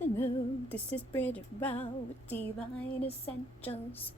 Hello, this is Bridget Rowe with Divine Essentials.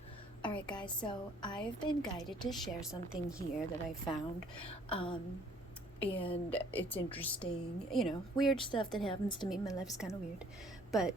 Alright, guys, so I've been guided to share something here that I found. And it's interesting, weird stuff that happens to me. My life is kind of weird. But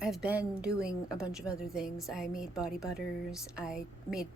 I've been doing a bunch of other things. I made body butters. I made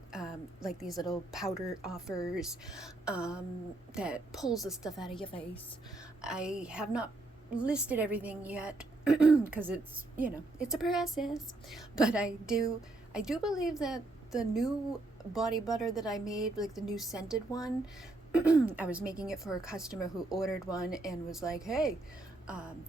like these little powder offers that pulls the stuff out of your face. I have not listed everything yet because it's a process. But I do believe that the new body butter that I made, like the new scented one, I was making it for a customer who ordered one and was like, hey,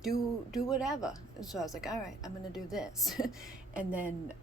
do whatever. And so I was like, all right, I'm gonna do this. And then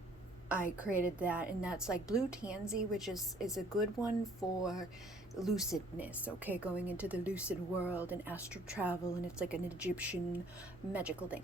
I created that, and that's like blue tansy, which is a good one for lucidness, okay, going into the lucid world and astral travel, and it's like an Egyptian magical thing.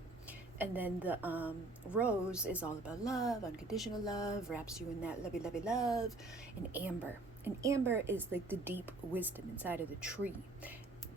And then the rose is all about love, unconditional love, wraps you in that lovey lovey love. And amber is like the deep wisdom inside of the tree,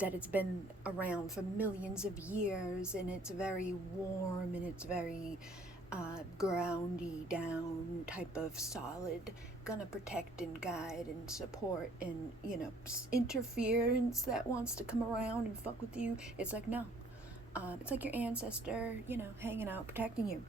that it's been around for millions of years, and it's very warm, and it's very groundy down type of solid, gonna protect and guide and support. And interference that wants to come around and fuck with you, it's like, no. It's like your ancestor, hanging out, protecting you.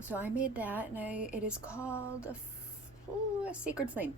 So I made that, and it is called a sacred flame.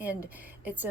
And it's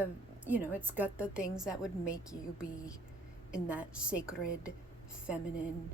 it's got the things that would make you be in that sacred feminine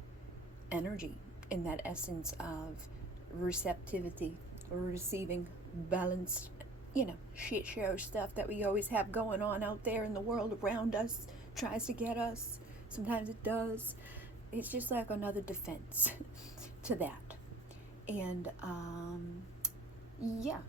energy, in that essence of receptivity, or receiving, balanced, shit show stuff that we always have going on out there in the world around us. Tries to get us. Sometimes it does. It's just like another defense to that. And yeah.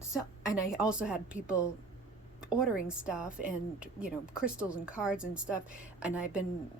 So, and I also had people ordering stuff, and crystals and cards and stuff, and I've been,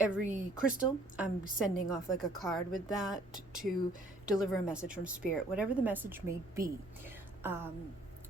every crystal I'm sending off like a card with that to deliver a message from spirit, whatever the message may be.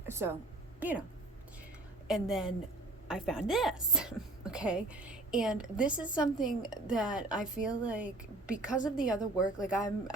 So, and then I found this. Okay, and this is something that I feel like, because of the other work, like I'm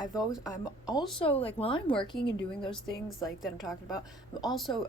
also, like, while I'm working and doing those things like that I'm talking about, I'm also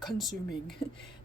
consuming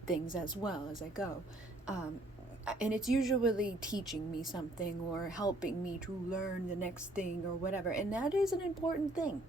things as well as I go. And it's usually teaching me something or helping me to learn the next thing or whatever, and that is an important thing.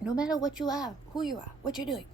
No matter what you are, who you are, what you're doing.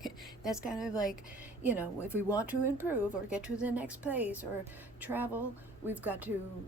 That's kind of like, if we want to improve or get to the next place or travel, we've got to,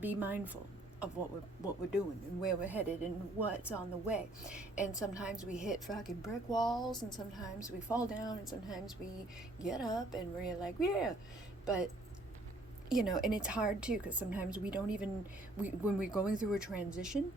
be mindful of what we're doing and where we're headed and what's on the way. And sometimes we hit fucking brick walls, and sometimes we fall down, and sometimes we get up and we're like, yeah. But and it's hard too, because sometimes we don't even, when we're going through a transition,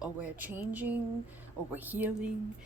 or we're changing, or we're healing,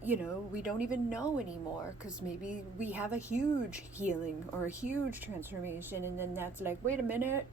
we don't even know anymore, because maybe we have a huge healing or a huge transformation, and then that's like, wait a minute,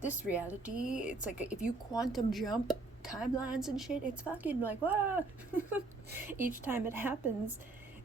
this reality, it's like if you quantum jump timelines and shit, it's fucking like, wow. Each time it happens,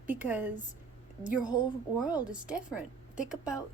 because your whole world is different. Think about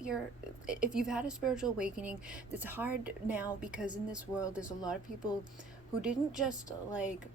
if you've had a spiritual awakening. It's hard now, because in this world there's a lot of people who didn't just like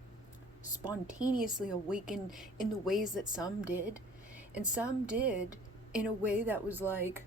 spontaneously awaken in the ways that some did, and some did in a way that was like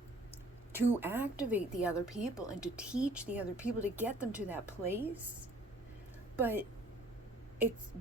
to activate the other people and to teach the other people to get them to that place. But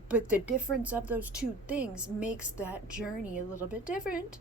the difference of those two things makes that journey a little bit different,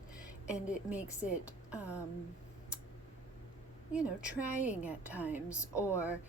and it makes it trying at times. Or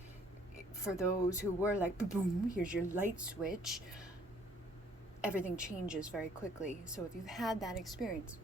for those who were like, boom, here's your light switch, everything changes very quickly. So if you've had that experience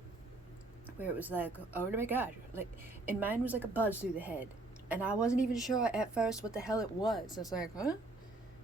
where it was like, oh my god, like, and mine was like a buzz through the head, and I wasn't even sure at first what the hell it was. I was like, huh?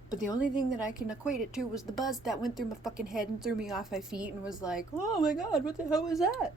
But the only thing that I can equate it to was the buzz that went through my fucking head and threw me off my feet, and was like, oh my god, what the hell was that?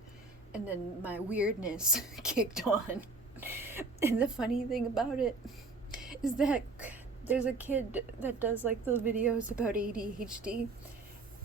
And then my weirdness kicked on. And the funny thing about it is that there's a kid that does like the videos about ADHD.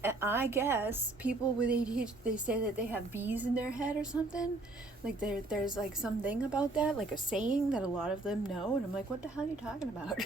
And I guess people with ADHD, they say that they have bees in their head or something. Like there's like something about that, like a saying that a lot of them know. And I'm like, what the hell are you talking about?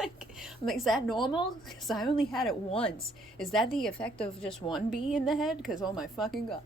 I'm Like, is that normal? Because I only had it once. Is that the effect of just one bee in the head? Because, oh my fucking god.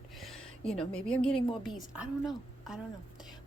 You know, maybe I'm getting more bees. I don't know.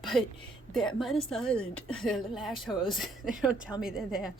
But they're minus the island. They're little assholes. They don't tell me they're there.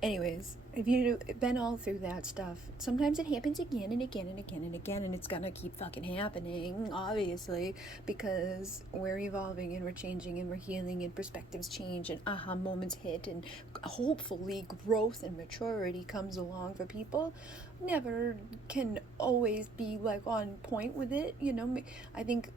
Anyways, if you've been all through that stuff, sometimes it happens again and again and again and again, and it's gonna keep fucking happening, obviously, because we're evolving and we're changing and we're healing and perspectives change and aha moments hit and hopefully growth and maturity comes along for people. Never can always be like on point with it, you know. I think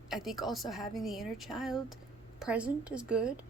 also having the inner child present is good,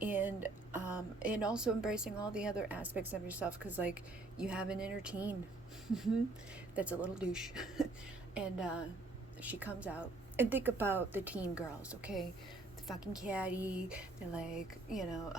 and also embracing all the other aspects of yourself, because like you have an inner teen that's a little douche and she comes out, and think about the teen girls, okay, the fucking catty, they're like, you know,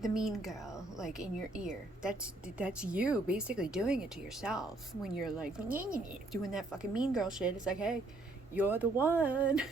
the mean girl, like in your ear. That's you basically doing it to yourself when you're like doing that fucking mean girl shit. It's like, hey, you're the one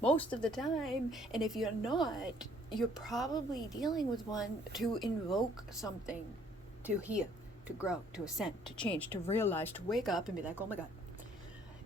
most of the time, and if you're not, you're probably dealing with one to invoke something, to heal, to grow, to ascend, to change, to realize, to wake up and be like, oh my god,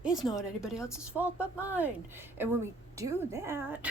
it's not anybody else's fault but mine. And when we do that,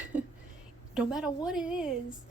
no matter what it is,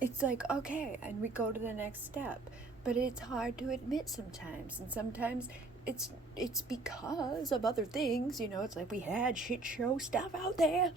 it's like, okay, and we go to the next step. But it's hard to admit sometimes, and sometimes it's because of other things, you know. It's like we had shit show stuff out there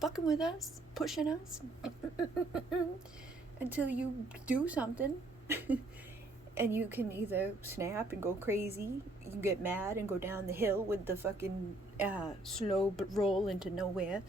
fucking with us, pushing us until you do something and you can either snap and go crazy, you can get mad and go down the hill with the fucking slow roll into nowhere.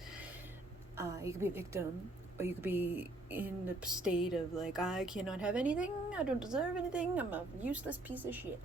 You could be a victim, or you could be in the state of like, I cannot have anything, I don't deserve anything, I'm a useless piece of shit.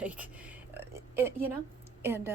Like, you know. And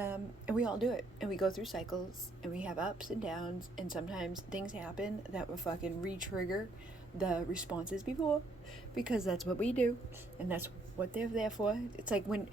we all do it, and we go through cycles, and we have ups and downs, and sometimes things happen that will fucking re-trigger the responses before, because that's what we do, and that's what they're there for. It's like when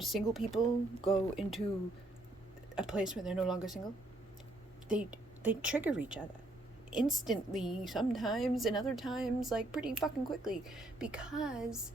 single people go into a place where they're no longer single, they trigger each other instantly sometimes, and other times like pretty fucking quickly, because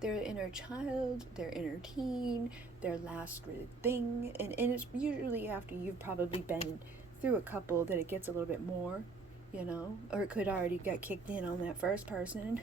their inner child, their inner teen, their last thing, and it's usually after you've probably been through a couple that it gets a little bit more, you know, or it could already get kicked in on that first person.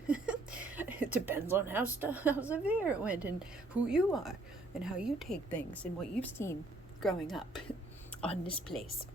It depends on how severe it went, and who you are, and how you take things, and what you've seen growing up on this place.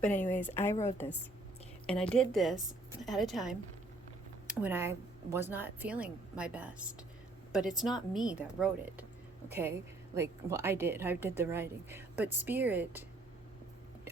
But anyways, I wrote this, and I did this at a time when I was not feeling my best. But it's not me that wrote it, okay? Like, well, I did the writing. But spirit,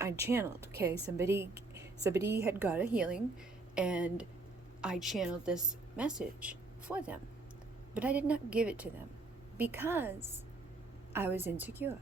I channeled, okay? Somebody had got a healing, and I channeled this message for them. But I did not give it to them, because I was insecure.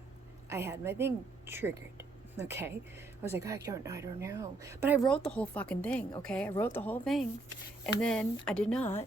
I had my thing triggered, okay? I was like, I don't know. But I wrote the whole fucking thing, okay? I wrote the whole thing, and then I did not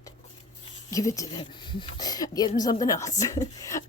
give it to them. Give them something else.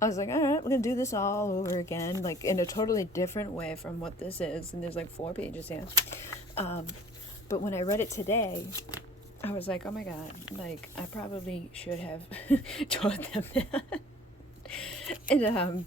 I was like, all right, we're gonna do this all over again, like in a totally different way from what this is. And there's like 4 pages here. But when I read it today, I was like, oh my god, like I probably should have told them that. And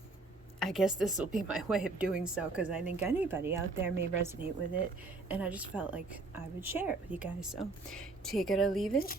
I guess this will be my way of doing so, because I think anybody out there may resonate with it, and I just felt like I would share it with you guys. So take it or leave it.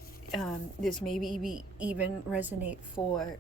This maybe even resonate for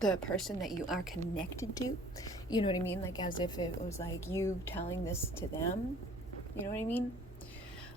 the person that you are connected to. You know what I mean? Like as if it was like you telling this to them. You know what I mean?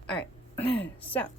All right. So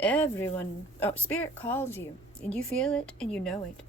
everyone, spirit calls you, and you feel it and you know it,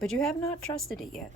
but you have not trusted it yet.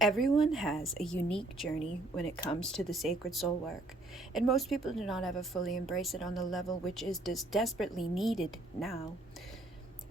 Everyone has a unique journey when it comes to the sacred soul work, and most people do not ever fully embrace it on the level which is desperately needed now.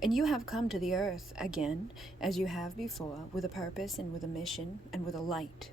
And you have come to the earth again, as you have before, with a purpose and with a mission and with a light.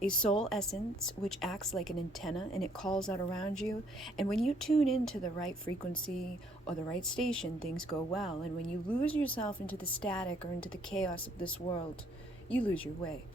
A soul essence which acts like an antenna, and it calls out around you, and when you tune into the right frequency or the right station, things go well, and when you lose yourself into the static or into the chaos of this world, you lose your way.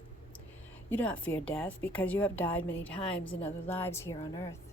You do not fear death, because you have died many times in other lives here on earth,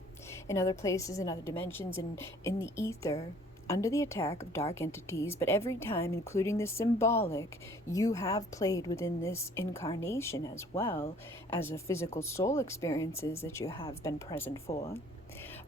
in other places, in other dimensions, and in the ether under the attack of dark entities, but every time, including the symbolic, you have played within this incarnation as well as the physical soul experiences that you have been present for.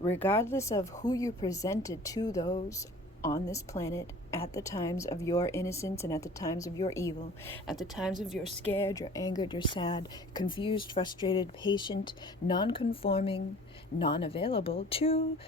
Regardless of who you presented to those on this planet at the times of your innocence and at the times of your evil, at the times of your scared, you're angered, you're sad, confused, frustrated, patient, non-conforming, non-available, too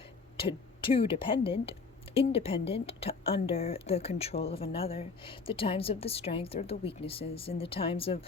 dependent, independent, to under the control of another, the times of the strength or the weaknesses, and the times of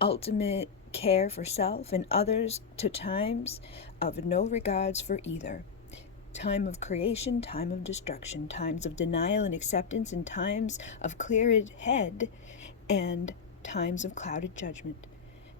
ultimate care for self and others, to times of no regards for either. Time of creation, time of destruction, times of denial and acceptance, and times of cleared head, and times of clouded judgment.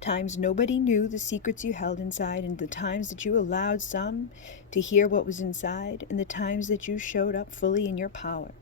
Times nobody knew the secrets you held inside, and the times that you allowed some to hear what was inside, and the times that you showed up fully in your power.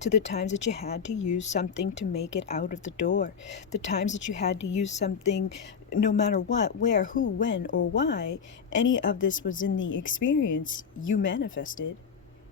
To the times that you had to use something to make it out of the door, the times that you had to use something no matter what, where, who, when, or why any of this was in the experience you manifested,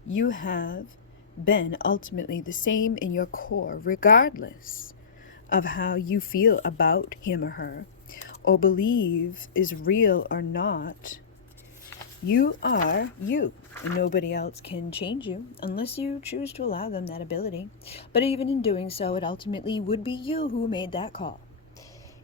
you have been ultimately the same in your core, regardless of how you feel about him or her, or believe is real or not. You are you, and nobody else can change you unless you choose to allow them that ability. But even in doing so, it ultimately would be you who made that call.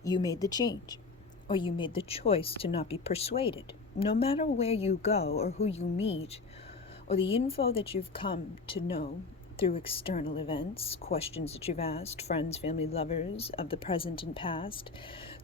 You made the change, or you made the choice to not be persuaded. No matter where you go or who you meet, or the info that you've come to know through external events, questions that you've asked, friends, family, lovers of the present and past,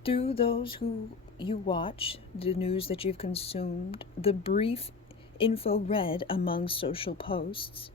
through those who you watch, the news that you've consumed, the brief info read among social posts,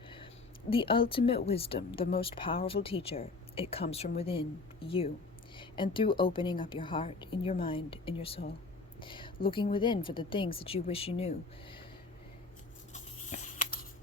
the ultimate wisdom, the most powerful teacher, it comes from within you, and through opening up your heart and your mind and your soul, looking within for the things that you wish you knew.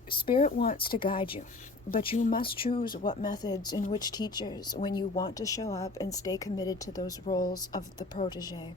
Spirit wants to guide you, but you must choose what methods and which teachers when you want to show up and stay committed to those roles of the protege.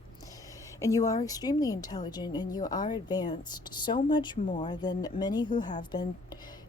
And you are extremely intelligent, and you are advanced, so much more than many who have been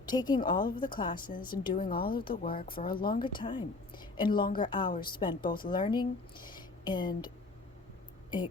taking all of the classes and doing all of the work for a longer time and longer hours spent both learning and I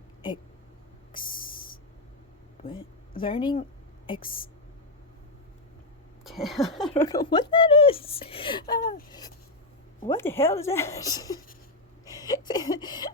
don't know what that is. What the hell is that?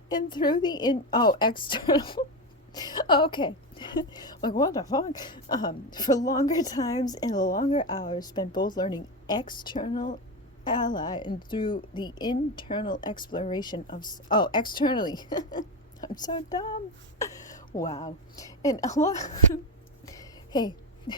And through the external. Okay. Like, what the fuck? For longer times and longer hours spent both learning external ally and through the internal exploration of externally. I'm so dumb. Wow. And a lot. Hey, we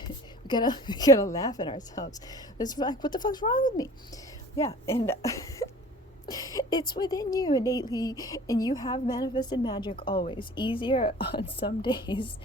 gotta laugh at ourselves. It's like, what the fuck's wrong with me? Yeah, and it's within you innately, and you have manifested magic always, easier on some days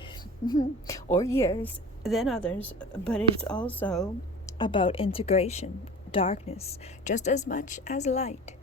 or years than others, but it's also about integration, darkness, just as much as light.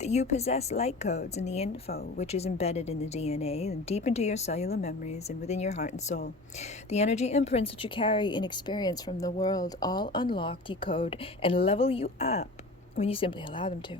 You possess light codes in the info, which is embedded in the DNA and deep into your cellular memories and within your heart and soul. The energy imprints that you carry in experience from the world all unlock, decode, and level you up when you simply allow them to.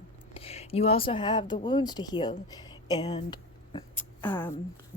You also have the wounds to heal and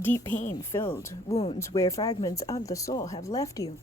deep pain-filled wounds where fragments of the soul have left you.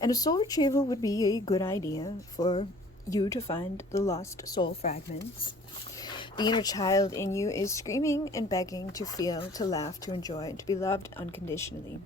And a soul retrieval would be a good idea for you to find the lost soul fragments. The inner child in you is screaming and begging to feel, to laugh, to enjoy, and to be loved unconditionally.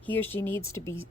He or she needs to be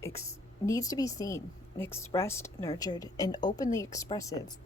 seen, expressed, nurtured, and openly expressive.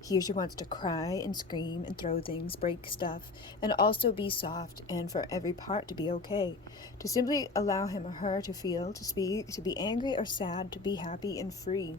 He or she wants to cry and scream and throw things, break stuff, and also be soft and for every part to be okay. To simply allow him or her to feel, to speak, to be angry or sad, to be happy and free.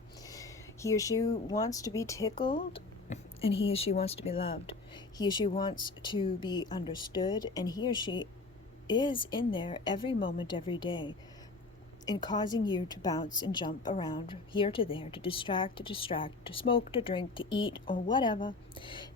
He or she wants to be tickled, and he or she wants to be loved. He or she wants to be understood, and he or she is in there every moment, every day, in causing you to bounce and jump around here to there, to distract, to smoke, to drink, to eat, or whatever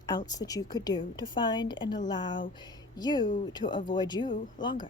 else that you could do to find and allow you to avoid you longer.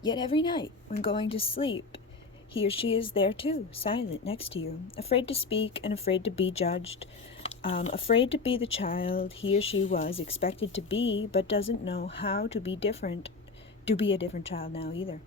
Yet every night, when going to sleep, he or she is there too, silent next to you, afraid to speak and afraid to be judged, Afraid to be the child he or she was expected to be, but doesn't know how to be different, to be a different child now either.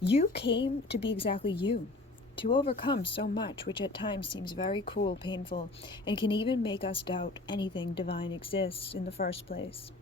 You came to be exactly you, to overcome so much which at times seems very cruel, painful, and can even make us doubt anything divine exists in the first place.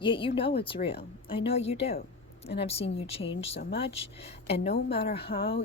Yet you know it's real. I know you do. And I've seen you change so much, and no matter how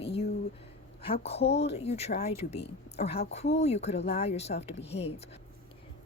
cold you try to be, or how cruel you could allow yourself to behave,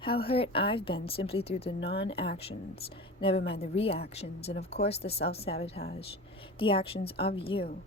how hurt I've been simply through the non-actions, never mind the reactions, and of course the self-sabotage, the actions of you.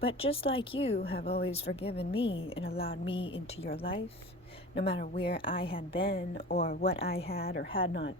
But just like you have always forgiven me and allowed me into your life, no matter where I had been, or what I had or had not,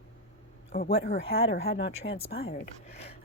or what her had or had not transpired,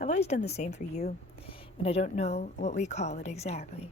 I've always done the same for you, and I don't know what we call it exactly.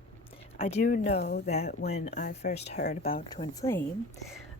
I do know that when I first heard about Twinflame,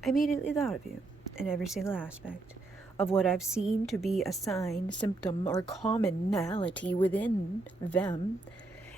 I immediately thought of you in every single aspect of what I've seen to be a sign, symptom, or commonality within them.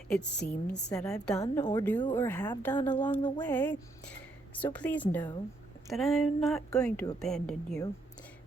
It seems that I've done or do or have done along the way. So please know that I am not going to abandon you.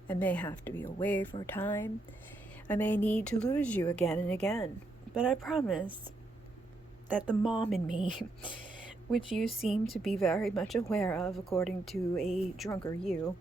I may have to be away for a time. I may need to lose you again and again. But I promise that the mom in me, which you seem to be very much aware of according to a drunker you,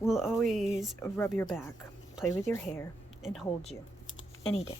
will always rub your back, play with your hair, and hold you any day.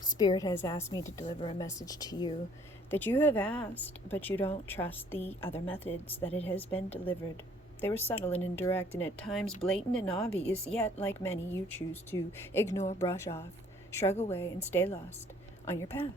Spirit has asked me to deliver a message to you that you have asked, but you don't trust the other methods that it has been delivered. They were subtle and indirect, and at times blatant and obvious, yet, like many, you choose to ignore, brush off, shrug away, and stay lost on your path,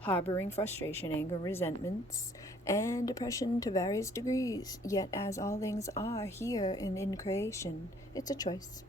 harboring frustration, anger, resentments, and depression to various degrees. Yet, as all things are here and in creation, it's a choice,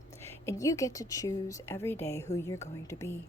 and you get to choose every day who you're going to be,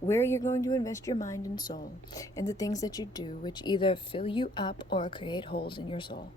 where you're going to invest your mind and soul, and the things that you do, which either fill you up or create holes in your soul.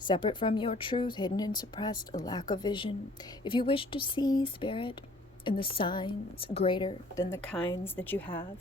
Separate from your truth, hidden and suppressed, a lack of vision. If you wish to see spirit and the signs greater than the kinds that you have,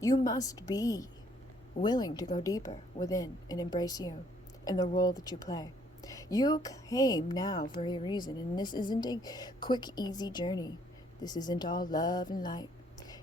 you must be willing to go deeper within and embrace you and the role that you play. You came now for a reason, and this isn't a quick, easy journey. This isn't all love and light.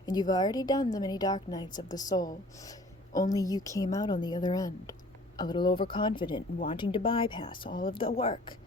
And you've already done the many dark nights of the soul, only you came out on the other end, a little overconfident and wanting to bypass all of the work,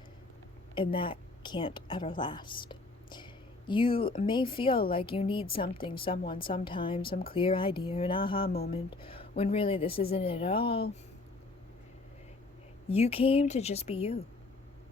and that can't ever last. You may feel like you need something, someone, sometime, some clear idea, an aha moment, when really this isn't it at all. You came to just be you,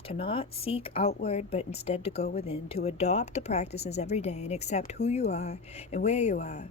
to not seek outward, but instead to go within, to adopt the practices every day and accept who you are and where you are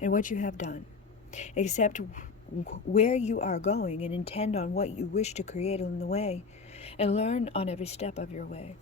and what you have done. Accept where you are going and intend on what you wish to create on the way, and learn on every step of your way.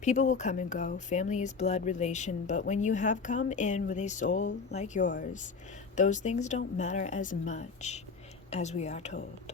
People will come and go, family is blood relation, but when you have come in with a soul like yours, those things don't matter as much as we are told.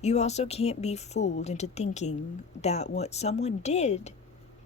You also can't be fooled into thinking that what someone did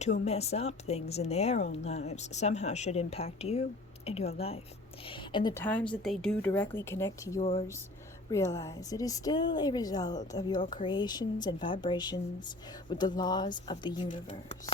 to mess up things in their own lives somehow should impact you and your life. And the times that they do directly connect to yours, realize it is still a result of your creations and vibrations with the laws of the universe.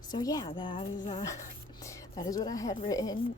So yeah, that is what I had written,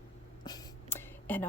and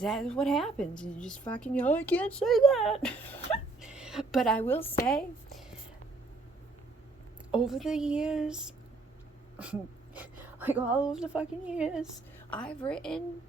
that is what happens. You just fucking, I can't say that. But I will say, over the years, like all of the fucking years, I've written,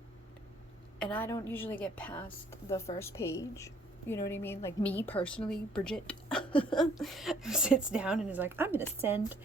and I don't usually get past the first page. You know what I mean? Like me personally, Bridget, sits down and is like, I'm going to send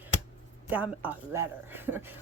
them a letter.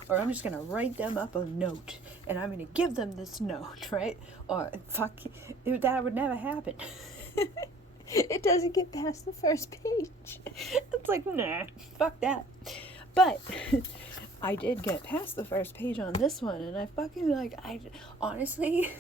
Or I'm just going to write them up a note. And I'm going to give them this note, right? Or fuck, that would never happen. It doesn't get past the first page. It's like, nah, fuck that. But I did get past the first page on this one, and I honestly,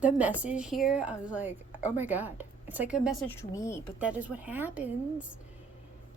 the message here, I was like, oh my god, it's like a message to me, but that is what happens,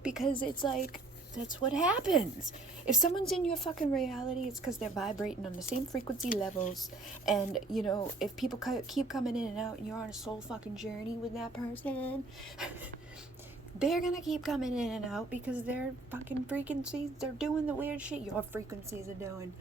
because it's like, that's what happens. If someone's in your fucking reality, it's because they're vibrating on the same frequency levels, and, you know, if people keep coming in and out, and you're on a soul fucking journey with that person, they're gonna keep coming in and out because their fucking frequencies, they're doing the weird shit your frequencies are doing.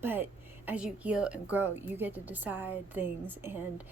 But as you heal and grow, you get to decide things and,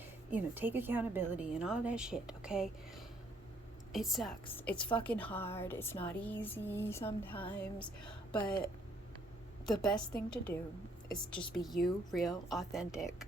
take accountability and all that shit, okay? It sucks. It's fucking hard. It's not easy sometimes, but the best thing to do is just be you, real, authentic,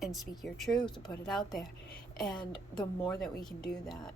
and speak your truth and put it out there. And the more that we can do that,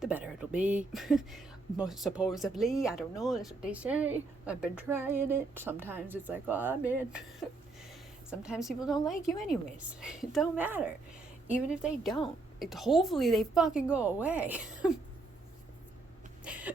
the better it'll be. Most supposedly, I don't know, that's what they say. I've been trying it. Sometimes it's like, oh man. Sometimes people don't like you anyways. It don't matter. Even if they don't, hopefully they fucking go away.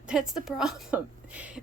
That's the problem.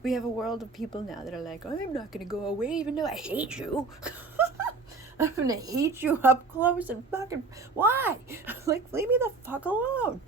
We have a world of people now that are like, I'm not gonna go away even though I hate you. I'm gonna hate you up close and fucking, why? Like, leave me the fuck alone.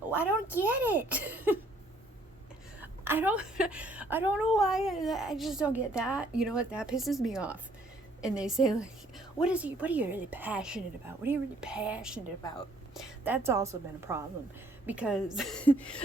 Oh, I don't get it. I don't know why. I just don't get that. You know what? That pisses me off. And they say, like, what are you really passionate about? What are you really passionate about? That's also been a problem. Because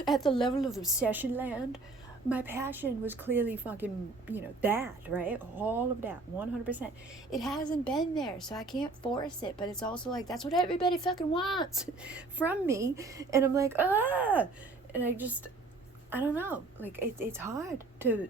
at the level of obsession land, my passion was clearly fucking, that, right? All of that, 100%. It hasn't been there, so I can't force it. But it's also like, that's what everybody fucking wants from me. And I'm like, ah! And I don't know. Like, it's hard to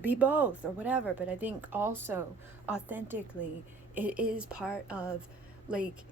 be both or whatever. But I think also, authentically, it is part of, like,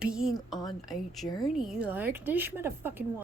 being on a journey like this motherfucking one.